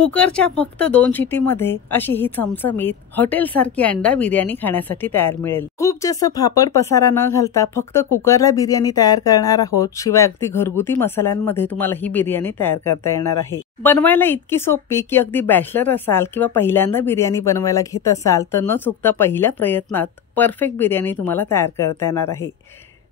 कुकरच्या फक्त 2 शिटीमध्ये अशी ही चमचमीत हॉटेलसारखी अंडा बिर्याणी खाण्यासाठी तयार मिळेल। खूप जास्त फापड पसारा न घालता फक्त कुकरला बिर्याणी तयार करणार आहोत। शिवाय अगदी घरगुती मसाल्यांमध्ये तुम्हाला ही बिर्याणी तयार करता येणार आहे। बनवायला इतकी सोपी की अगदी बॅचलर असाल किंवा पहिल्यांदा बिर्याणी बनवायला घेत असाल तर न चुकता पहिल्या प्रयत्नात परफेक्ट बिर्याणी तुम्हाला तयार करता येणार आहे।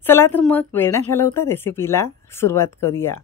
चला तर मग वेळ न घालवता रेसिपीला सुरुवात करूया।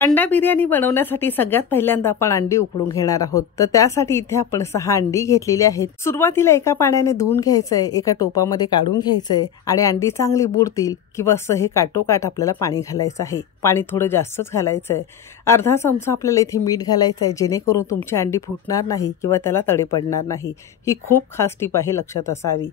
अंडा बिर्याणी बनवण्यासाठी सगळ्यात पहिल्यांदा आपण अंडी उकडून घेणार आहोत। तर त्यासाठी इथे आपण 6 अंडी घेतलेली आहेत। सुरुवातीला एका पाण्याने धुवून घ्यायचंय, एका टोपामध्ये काढून घ्यायचंय आणि अंडी चांगली बुडतील किंवा असं हे काटोकाट आपल्याला पाणी घालायचं आहे। पाणी थोडं जास्तच घालायचंय। अर्धा चमचा आपल्याला इथे मीठ घालायचं आहे, जेणेकरून तुमची अंडी फुटणार नाही किंवा त्याला तडे पडणार नाही। ही खूप खास टिप आहे, लक्षात असावी।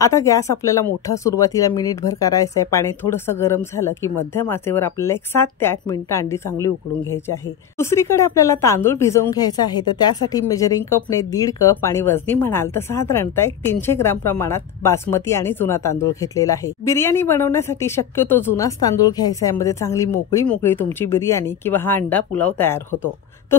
आता गॅस आपल्याला मोठा सुरुवातीला मिनिटभर करायचा आहे। पाणी थोडंसं गरम झालं की मध्यम आचेवर आपल्याला 7 ते 8 मिनिटं अंडी चांगली उकडून घ्यायची आहे। दुसरीकडे आपल्याला तांदूळ भिजवून घ्यायचा आहे। तर त्यासाठी मेजरिंग कपने 1.5 कप आणि वजनी म्हणाल तर साधारणतः 300 ग्राम प्रमाणात बासमती आणि जुना तांदूळ घेतलेला आहे। बिर्याणी बनवण्यासाठी शक्यतो जुनाच तांदूळ घ्यायचा आहे, म्हणजे चांगली मोकळी तुमची बिर्याणी किंवा हा अंडा पुलाव तयार होतो। तर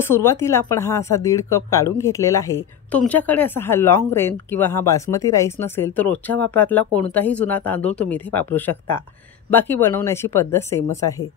सुरुवातीला आपण हा असा 1.5 कप काढून घेतलेला आहे। तुमच्याकडे असा हा लॉंग रेन किंवा हा बासमती राईस नसेल तर रोजच्या वापरातला कोणताही जुना तांदूळ तुम्ही इथे वापरू शकता। बाकी बनवण्याची पद्धत सेमच आहे।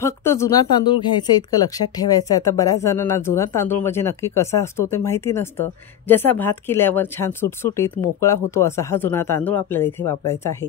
फक्त जुना तांदूळ घ्यायचा इतकं लक्षात ठेवायचं आहे। आता बऱ्याच जणांना जुना तांदूळ म्हणजे नक्की कसा असतो ते माहिती नसतं। जसा भात केल्यावर छान सुटसुटीत मोकळा होतो असा हा जुना तांदूळ आपल्याला इथे वापरायचा आहे।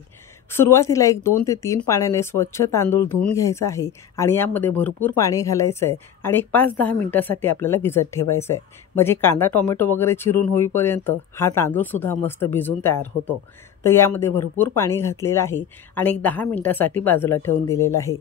सुरुवातीला 2 ते 3 पाण्याने स्वच्छ तांदूळ धुवून घ्यायचा आहे आणि यामध्ये भरपूर पाणी घालायचं आहे आणि 5-10 मिनिटांसाठी आपल्याला भिजत ठेवायचं आहे। म्हणजे कांदा टोमॅटो वगैरे चिरून होईपर्यंत हा तांदूळ सुद्धा मस्त भिजून तयार होतो। तर यामध्ये भरपूर पाणी घातलेलं आहे आणि 10 मिनिटांसाठी बाजूला ठेवून दिलेलं आहे।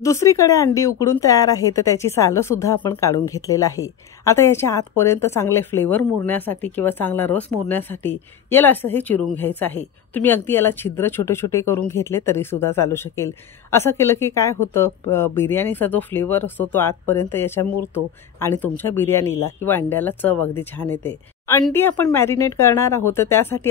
दुसरीकडे अंडी उकडून तयार आहे, तर त्याची सालं सुद्धा आपण काढून घेतलेलं आहे। आता याच्या आतपर्यंत चांगले फ्लेवर मुरण्यासाठी किंवा चांगला रस मुरण्यासाठी याला असं हे चिरून घ्यायचं आहे। तुम्ही अगदी याला छिद्र छोटे छोटे करून घेतले तरी सुद्धा चालू शकेल। असं केलं की काय होतं, बिर्याणीचा जो फ्लेवर असतो तो आतपर्यंत याच्या मुरतो आणि तुमच्या बिर्याणीला किंवा अंड्याला चव अगदी छान येते। अंडी आपण मॅरिनेट करणार आहोत, तर त्यासाठी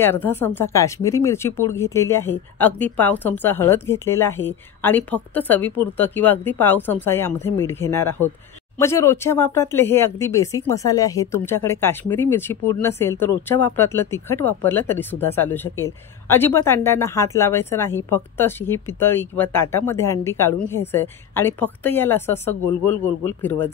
अर्धा चमचा काश्मीरी मिरची पूड घेतलेली आहे, अगदी पाव चमचा हळद घेतलेला आहे आणि फक्त चवीपुरतं किंवा अगदी पाव चमचा यामध्ये मीठ घेणार आहोत। म्हणजे रोजच्या वापरातले हे अगदी बेसिक मसाले आहेत। तुमच्याकडे काश्मीरी मिरची पूड नसेल तर रोजच्या वापरातलं तिखट वापरलं तरी सुद्धा चालू शकेल। अजिबात अंड्यांना हात लावायचा नाही। फक्त अशी ही पितळी किंवा ताटामध्ये अंडी काढून घ्यायचंय आणि फक्त याला असं गोल गोल फिरवत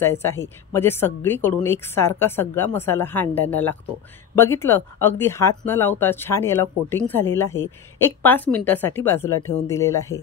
जायचं आहे। म्हणजे सगळीकडून एकसारखा सगळा मसाला हा अंड्यांना लागतो। बघितलं, अगदी हात न लावता छान याला कोटिंग झालेलं आहे। 5 मिनिटांसाठी बाजूला ठेवून दिलेलं आहे।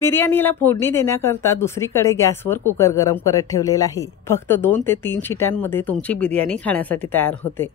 बिर्याणीला फोडणी देण्याकरता दुसरीकडे गॅसवर कुकर गरम करत ठेवलेला आहे। फक्त 2 ते 3 शिट्यांमध्ये तुमची बिर्याणी खाण्यासाठी तयार होते।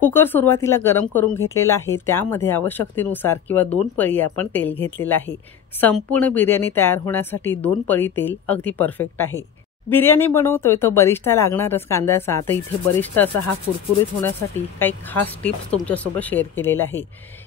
कुकर सुरुवातीला गरम करून घेतलेला आहे। त्यामध्ये आवश्यकतेनुसार किंवा 2 पळी आपण तेल घेतलेलं आहे। संपूर्ण बिर्याणी तयार होण्यासाठी 2 पळी तेल अगदी परफेक्ट आहे। बिर्याणी बनवतोय तो बरिस्टा लागणारच कांद्याचा। तर इथे बरिस्टाचा हा कुरकुरीत होण्यासाठी काही खास टिप्स तुमच्यासोबत शेअर केलेले आहे।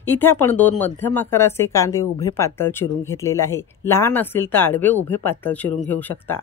इथे आपण 2 मध्यम आकाराचे कांदे उभे पातळ चिरून घेतलेले आहे। लहान असतील तर आडवे उभे पातळ चिरून घेऊ शकता।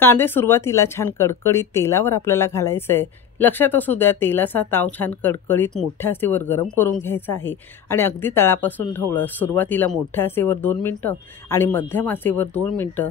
कांदे सुरुवातीला छान कडकडीत तेलावर आपल्याला घालायचं आहे। लक्षात असू द्या, तेलाचा ताव छान कडकडीत मोठ्या आचेवर गरम करून घ्यायचा आहे आणि अगदी तळापासून ढवळत सुरुवातीला मोठ्या आचेवर 2 मिनिटं आणि मध्यम आचेवर 2 मिनिटं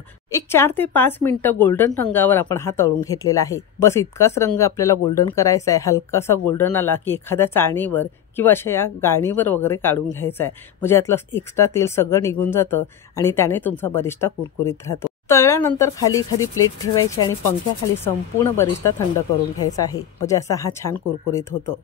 4 ते 5 मिनिटं गोल्डन रंगावर आपण हा तळून घेतलेला आहे। बस इतकाच रंग आपल्याला गोल्डन करायचा आहे। हलकासा गोल्डन आला की एखाद्या चाळणीवर किंवा अशा या गाळणीवर वगैरे काढून घ्यायचा आहे। म्हणजे यातलं एक्स्ट्रा तेल सगळं निघून जातं आणि त्याने तुमचा बरिस्टा कुरकुरीत राहतो। तळल्यानंतर खाली एखादी प्लेट ठेवायची आणि पंख्याखाली संपूर्ण बरिस्टा थंड करून घ्यायचा आहे। म्हणजे असा हा छान कुरकुरीत होतो।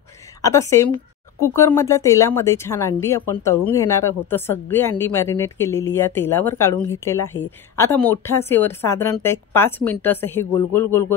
आता सेम कुकरमधल्या तेलामध्ये छान अंडी आपण तळून घेणार आहोत। तर सगळी अंडी मॅरिनेट केलेली या तेलावर काढून घेतलेलं आहे। आता मोठ्या आचेवर साधारणतः 5 मिनिटं असं हे गोल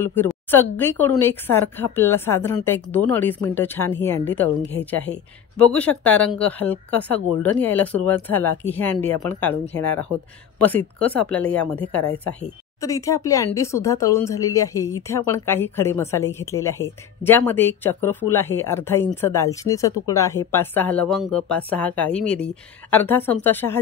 फिरवून सगळीकडून एकसारखं आपल्याला साधारणतः 2-2.5 मिनिटं छान ही अंडी तळून घ्यायची आहे। बघू शकता, रंग हलकासा गोल्डन यायला सुरुवात झाला की ही अंडी आपण काढून घेणार आहोत। बस इतकंच आपल्याला यामध्ये करायचं आहे। तर इथे आपली अंडी सुद्धा तळून झालेली आहे। इथे आपण काही खडे मसाले घेतलेले आहेत, ज्यामध्ये 1 चक्रफूल आहे, अर्धा इंच दालचिनीचा तुकडा आहे, 5-6 लवंग, 5-6 काळी मिरी, अर्धा चमचा शहा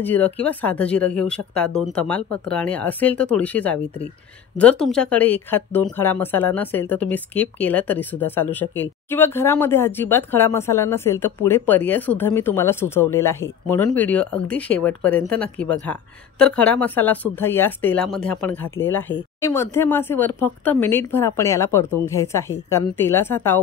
जिरं किंवा साधं जिरं घेऊ शकता, 2 तमालपत्र आणि असेल तर थोडीशी जावित्री। जर तुमच्याकडे 1-2 खडा मसाला नसेल तर तुम्ही स्किप केला तरी सुद्धा चालू शकेल किंवा घरामध्ये अजिबात खडा मसाला नसेल तर पुढे पर्याय सुद्धा मी तुम्हाला सुचवलेला आहे। म्हणून व्हिडिओ अगदी शेवटपर्यंत नक्की बघा। तर खडा मसाला सुद्धा याच तेलामध्ये आपण घातलेला घेतलेला आहे आणि मध्यम आचेवर फक्त मिनिटभर आपण याला परतून घ्यायचं आहे, कारण तेलाचा ताव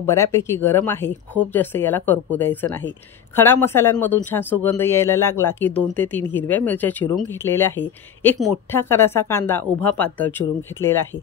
बऱ्यापैकी गरम आहे. खूप जास्त याला करपू द्यायचं नाही. खडा मसाल्यांमधून छान सुगंध यायला लागला की 2 ते 3 हिरव्या मिरच्या चिरून घेतलेल्या आहे. एक मोठ्या आकाराचा कांदा उभा पातळ चिरून घेतलेला आहे.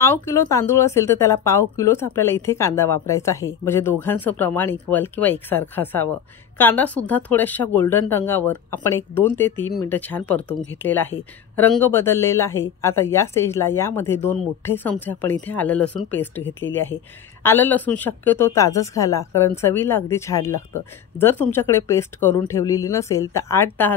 पाव किलो तांदूळ असेल तर त्याला पाव किलोच आपल्याला इथे कांदा वापरायचा आहे, म्हणजे दोघांचं प्रमाण इक्वल किंवा एकसारखं असावं. कांदा सुद्धा थोड्याशा गोल्डन रंगावर आपण 2 ते 3 मिनिटं छान परतून घेतलेला आहे. रंग बदललेला आहे. आता या स्टेजला यामध्ये 2 मोठे चमचे आपण इथे आलं लसूण पेस्ट घेतलेली आहे. आलं लसूण शक्यतो ताजंच घाला, कारण चवीला अगदी छान लागतं. जर तुमच्याकडे पेस्ट करून ठेवलेली नसेल तर 8-10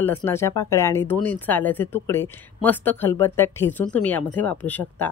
लसणाच्या पाकळ्या आणि 2 इंच आल्याचे तुकडे मस्त खलबत्त्यात ठेचून तुम्ही यामध्ये वापरू शकता.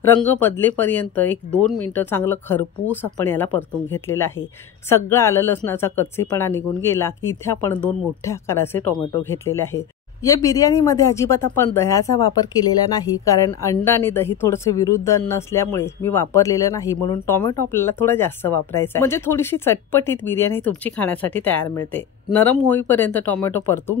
रंग बदलेपर्यंत 1-2 मिनिटं चांगलं खरपूस आपण याला परतून घेतलेलं आहे. सगळं आलं लसणाचा कच्चेपणा निघून गेला की इथे आपण 2 मोठ्या आकाराचे टोमॅटो घेतलेले आहेत. या बिर्याणीमध्ये अजिबात आपण दह्याचा वापर केलेला नाही, कारण अंडा आणि दही थोडंसं विरुद्ध अन्न असल्यामुळे मी वापरलेलं नाही, म्हणून टोमॅटो आपल्याला थोडा जास्त वापरायचा आहे, म्हणजे थोडीशी चटपटीत बिर्याणी तुमची खाण्यासाठी तयार मिळते. नरम होईपर्यंत टोमॅटो परतून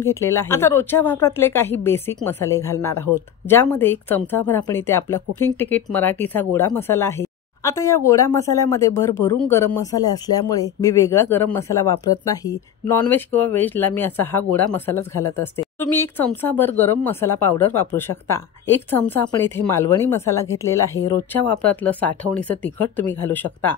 घेतलेला आहे. आता रोजच्या वापरातले काही बेसिक मसाले घालणार आहोत, ज्यामध्ये 1 चमचाभर आपण इथे आपला कुकिंग तिकीट मराठीचा गोडा मसाला आहे. आता या गोडा मसाल्यामध्ये भरभरून गरम मसाले असल्यामुळे मी वेगळा गरम मसाला वापरत नाही. नॉनव्हेज किंवा व्हेजला मी असा हा गोडा मसालाच घालत असते. तुम्ही 1 चमचाभर गरम मसाला पावडर वापरू शकता. 1 चमचा आपण इथे मालवणी मसाला घेतलेला आहे. रोजच्या वापरातलं साठवणीचं तिखट तुम्ही घालू शकता.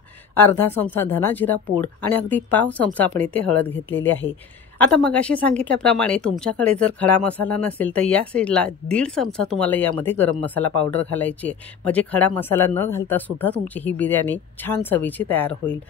अर्धा चमचा धना जिरा पूड आणि अगदी पाव चमचा आपण इथे हळद घेतलेली आहे. आता मगाशी सांगितल्याप्रमाणे तुमच्याकडे जर खडा मसाला नसेल तर या साईडला 1.5 चमचा तुम्हाला यामध्ये गरम मसाला पावडर घालायची आहे, म्हणजे खडा मसाला न घालता सुद्धा तुमची ही बिर्याणी छान चवीची तयार होईल.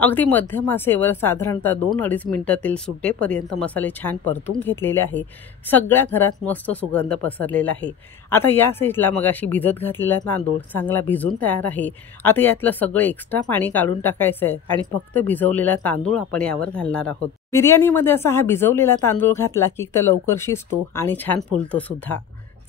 अगदी मध्यम आचेवर साधारणतः 2-2.5 मिनिटं तेल सुटेपर्यंत मसाले छान परतून घेतलेले आहे. सगळ्या घरात मस्त सुगंध पसरलेला आहे. आता या साईडला मगाशी भिजत घातलेला तांदूळ चांगला भिजून तयार आहे. आता यातलं सगळं एक्स्ट्रा पाणी काढून टाकायचं आहे आणि फक्त भिजवलेला तांदूळ आपण यावर घालणार आहोत. बिर्याणीमध्ये असा हा भिजवलेला तांदूळ घातला की तर लवकर शिजतो आणि छान फुलतो सुद्धा.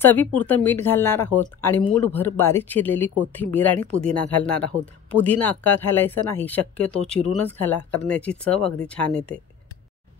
चवीपुरतं मीठ घालणार आहोत आणि मूठभर बारीक चिरलेली कोथिंबीर आणि पुदिना घालणार आहोत. पुदिना अक्का घालायचा नाही, शक्यतो चिरूनच घाला, कारण याची चव अगदी छान येते.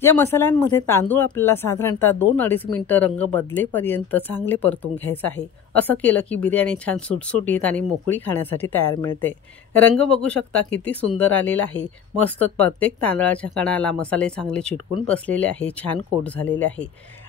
या मसाल्यांमध्ये तांदूळ आपल्याला साधारणतः 2-2.5 मिनिटं रंग बदलेपर्यंत चांगले परतून घ्यायचं आहे. असं केलं की बिर्याणी छान सुटसुटीत आणि मोकळी खाण्यासाठी तयार मिळते. रंग बघू शकता किती सुंदर आलेला आहे. मस्त प्रत्येक तांदळाच्या कणाला मसाले चांगले चिटकून बसलेले आहे, छान कोट झालेले आहे.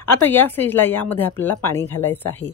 आता या स्टेजला यामध्ये आपल्याला पाणी घालायचं आहे.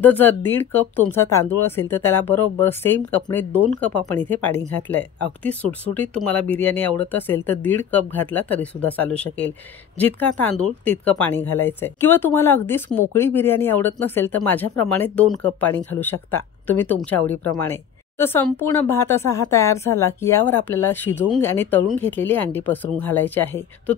जर 1.5 कप तुमचा तांदूळ असेल तर त्याला बरोबर सेम कपने 2 कप आपण इथे पाणी घातलंय. अगदी सुटसुटीत तुम्हाला बिर्याणी आवडत असेल तर 1.5 कप घातला तरी सुद्धा चालू शकेल. जितका तांदूळ तितकं पाणी घालायचंय. किंवा तुम्हाला अगदीच मोकळी बिर्याणी आवडत नसेल तर माझ्याप्रमाणे 2 कप पाणी घालू शकता तुम्ही तुमच्या आवडीप्रमाणे. तर संपूर्ण भात असा हा तयार झाला की यावर आपल्याला शिजवून आणि तळून घेतलेली अंडी पसरून घालायची आहे. तो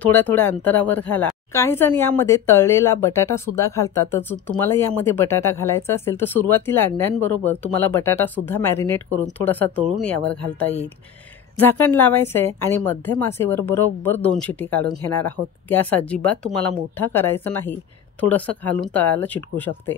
थोड्या अंतरावर घाला. काही जण यामध्ये तळलेला बटाटा सुद्धा घालतात, तर तुम्हाला यामध्ये बटाटा घालायचा असेल तर सुरुवातीला अंड्यांबरोबर तुम्हाला बटाटा सुद्धा मॅरिनेट करून थोडासा तळून यावर घालता येईल. झाकण लावायचंय आणि मध्यम आचेवर बरोबर 2 शिटी काढून घेणार आहोत. गॅस अजिबात तुम्हाला मोठा करायचा नाही, थोडंसं खालून तळाला चिटकू शकते.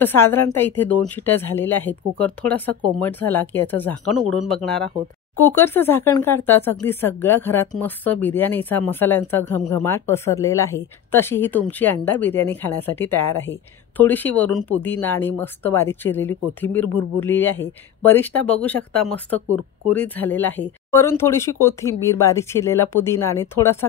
तर साधारणतः इथे 2 शिट्या झालेल्या आहेत. कुकर थोडासा कोमट झाला की याचं झाकण उघडून बघणार आहोत. कुकरचं झाकण काढताच अगदी सगळ्या घरात मस्त बिर्याणीचा मसाल्यांचा घमघमाट पसरलेला आहे. तशी ही तुमची अंडा बिर्याणी खाण्यासाठी तयार आहे. थोडीशी वरून पुदिना आणि मस्त बारीक चिरलेली कोथिंबीर भुरभुरलेली आहे. बरिष्टा बघू शकता मस्त कुरकुरीत झालेला आहे. वरून थोडीशी कोथिंबीर, बारीक चिरलेला पुदिना आणि थोडासा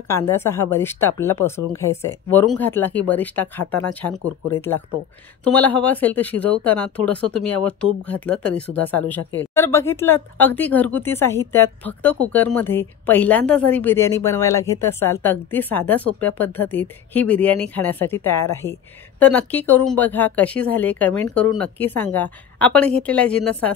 कांद्याचा हा बरिष्टा आपल्याला पसरून घ्यायचा आहे. वरून घातला की बरिष्टा खाताना छान कुरकुरीत लागतो. तुम्हाला हवा असेल तर शिजवताना थोडंसं तुम्ही यावर तूप घातलं तरी सुद्धा चालू शकेल. तर बघितलं, अगदी घरगुती साहित्यात फक्त कुकरमध्ये पहिल्यांदा जरी बिर्याणी बनवायला घेत असाल तर अगदी साध्या सोप्या पद्धतीत ही बिर्याणी खाण्यासाठी तयार आहे. तर नक्की करून बघा, कशी झाली कमेंट करून नक्की सांगा. आपण घेतलेल्या जिन्नसात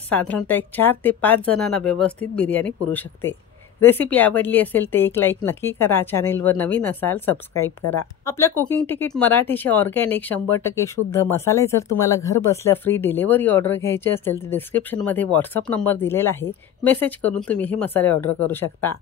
साधारणतः 4 ते 5 जणांना व्यवस्थित बिर्याणी पुरू शकते. रेसिपी आवडली असेल तर एक लाईक नक्की करा. चॅनेलवर नवीन असाल सबस्क्राईब करा. आपल्या कुकिंग तिकीट मराठीचे ऑर्गॅनिक 100% शुद्ध मसाले जर तुम्हाला घर बसल्या फ्री डिलिव्हरी ऑर्डर घ्यायची असेल तर डिस्क्रिप्शनमध्ये व्हॉट्सअप नंबर दिलेला आहे. मेसेज करून तुम्ही हे मसाले ऑर्डर करू शकता.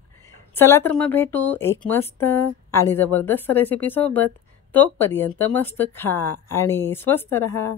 चला तर मग भेटू एक मस्त आणि जबरदस्त रेसिपी सोबत. तोपर्यंत मस्त खा आणि स्वस्त रहा.